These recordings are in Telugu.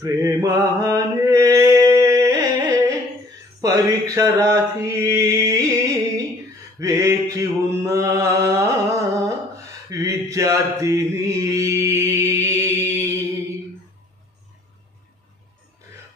ప్రేమనే పరీక్ష రాసి వేచి ఉన్న విద్యార్థిని,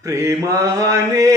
ప్రేమనే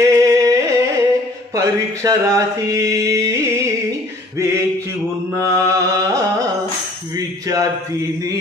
పరీక్ష రాసి వేచి ఉన్న విద్యార్థిని.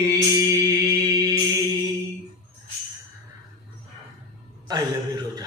I love you, Roja.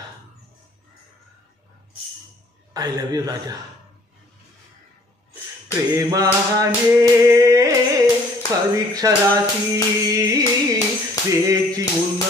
I love you, Raja. ప్రేమనే పరీక్ష రాసి వేచి ఉన్న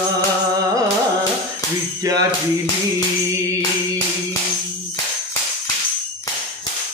విద్యార్థిని,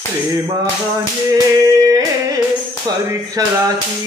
ప్రేమనే పరీక్ష రాసి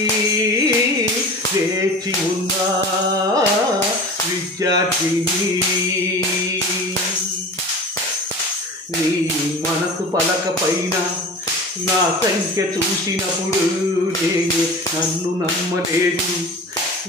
వేచి ఉన్న విద్యార్థిని. నీ మనసు పలక పైన నా సంఖ్య చూసినప్పుడు నేను నన్ను నమ్మలేదు,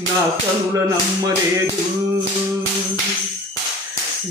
నా కనుల నమ్మలేదు.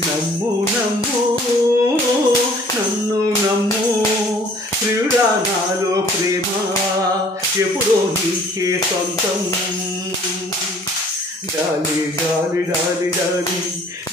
నమ్ము నమ్ము నన్ను నమ్ము ప్రియుడా, నాలో ప్రేమ ఎప్పుడో నీకే సొంతం. డాలి డాలి డాలి డాలి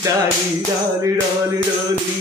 డాలి డాలి డాలి డాలి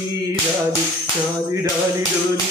డాలి డాలి డాలి డోలి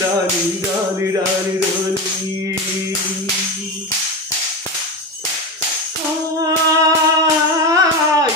డాలి డాలి డాలి డోలి.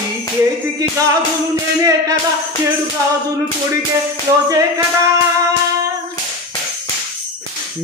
ఈ చేతికి గాజులు నేనే కదా, చెడు గాజులు కొడికే రోజే కదా.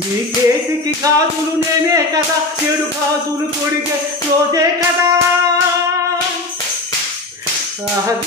నీ చేతికి గాజులు నేనే కదా, చెడు గాజులు కొడికే రోజే కదా.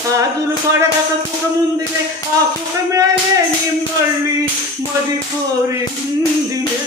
గాజులు కొడక సుఖముందిలే, ఆ సుఖమే నీ మళ్ళీ మది కోరిందిలే.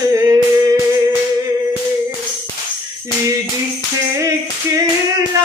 ఇది చెక్కిళ్ళ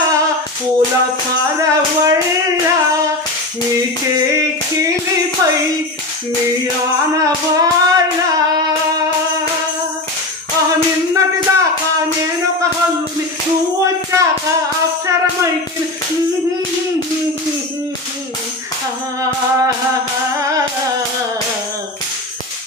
పూల పాలవళ్ళ, నీ చెక్కిలిపై నీ ఆనవాళ్ళ. నిన్నటి దాకా నేనొక హల్లుని, నువ్వు వచ్చాక అక్షరమైతే.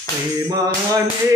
ప్రేమనే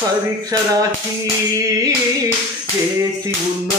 పరీక్ష రాసి వేచి ఉన్న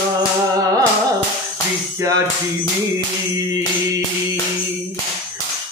విద్యార్థిని,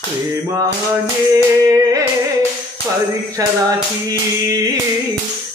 ప్రేమనే పరీక్ష రాసి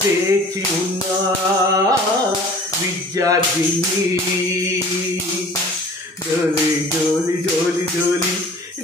వేచి ఉన్న విద్యార్థిని. డోలి డోలి డోలి డోలి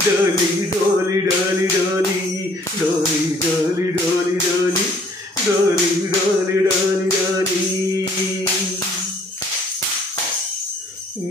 డోలి డోలి డోలి డోలి డోలి డోలి డోలి డోలి డోలి డోలి డోలి డోలి.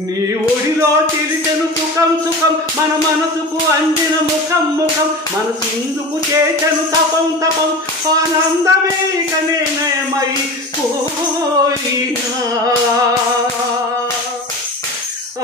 నీ ఒడిలో తెలిసెను సుఖం సుఖం, మన మనసుకు అందిన ముఖం ముఖం. మనసు ఇందుకు చేసెను తపం తపం, ఆనందమే కనేమై పోయినా.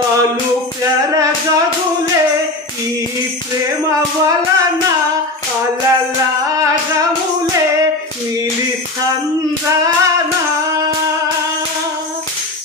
ఆలు పెరగదులే ఈ ప్రేమ వలన, అలలాగములే నీలి సంద్రాన.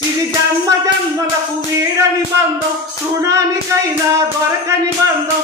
ఇది జన్మ జన్మలకు వీడని బంధం, రుణానికైనా దొరకని బంధం.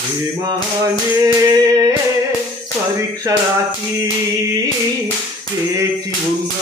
ప్రేమనే పరీక్ష రాసి వేచి ఉన్న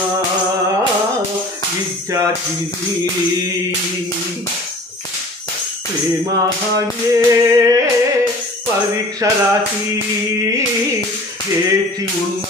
విద్యార్థిని, ప్రేమనే పరీక్ష రాసి వేచి ఉన్న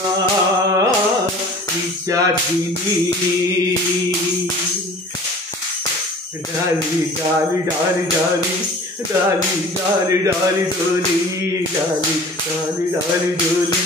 విద్యార్థిని. డాలి డాలి డాలి డాలి డాలి డాలి డాలి డోలి డాలి డాలి డాలి డోలి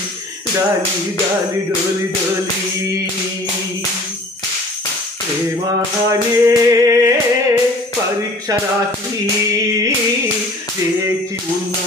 డాలి డాలి డోలి డోలి. ప్రేమనే పరీక్ష రాసి వేచి ఉన్న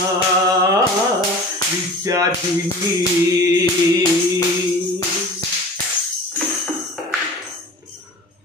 విద్యార్థిని.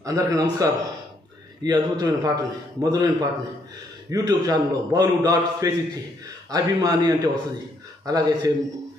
అందరికీ నమస్కారం. ఈ అద్భుతమైన పాటని, మధురమైన పాటని యూట్యూబ్ ఛానల్లో బాలు డాట్ స్పేస్ ఇచ్చి అభిమాని అంటే వస్తుంది. అలాగే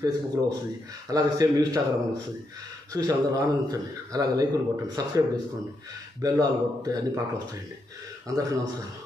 ఫేస్బుక్లో వస్తుంది, అలాగే సేమ్ ఇన్స్టాగ్రామ్లో వస్తుంది. చూసి అందరూ ఆనందించండి. అలాగే లైకులు కొట్టండి, సబ్స్క్రైబ్ చేసుకోండి, బెల్ ఆల్ కొడితే అన్ని పాటలు వస్తాయండి. అందరికీ నమస్కారం.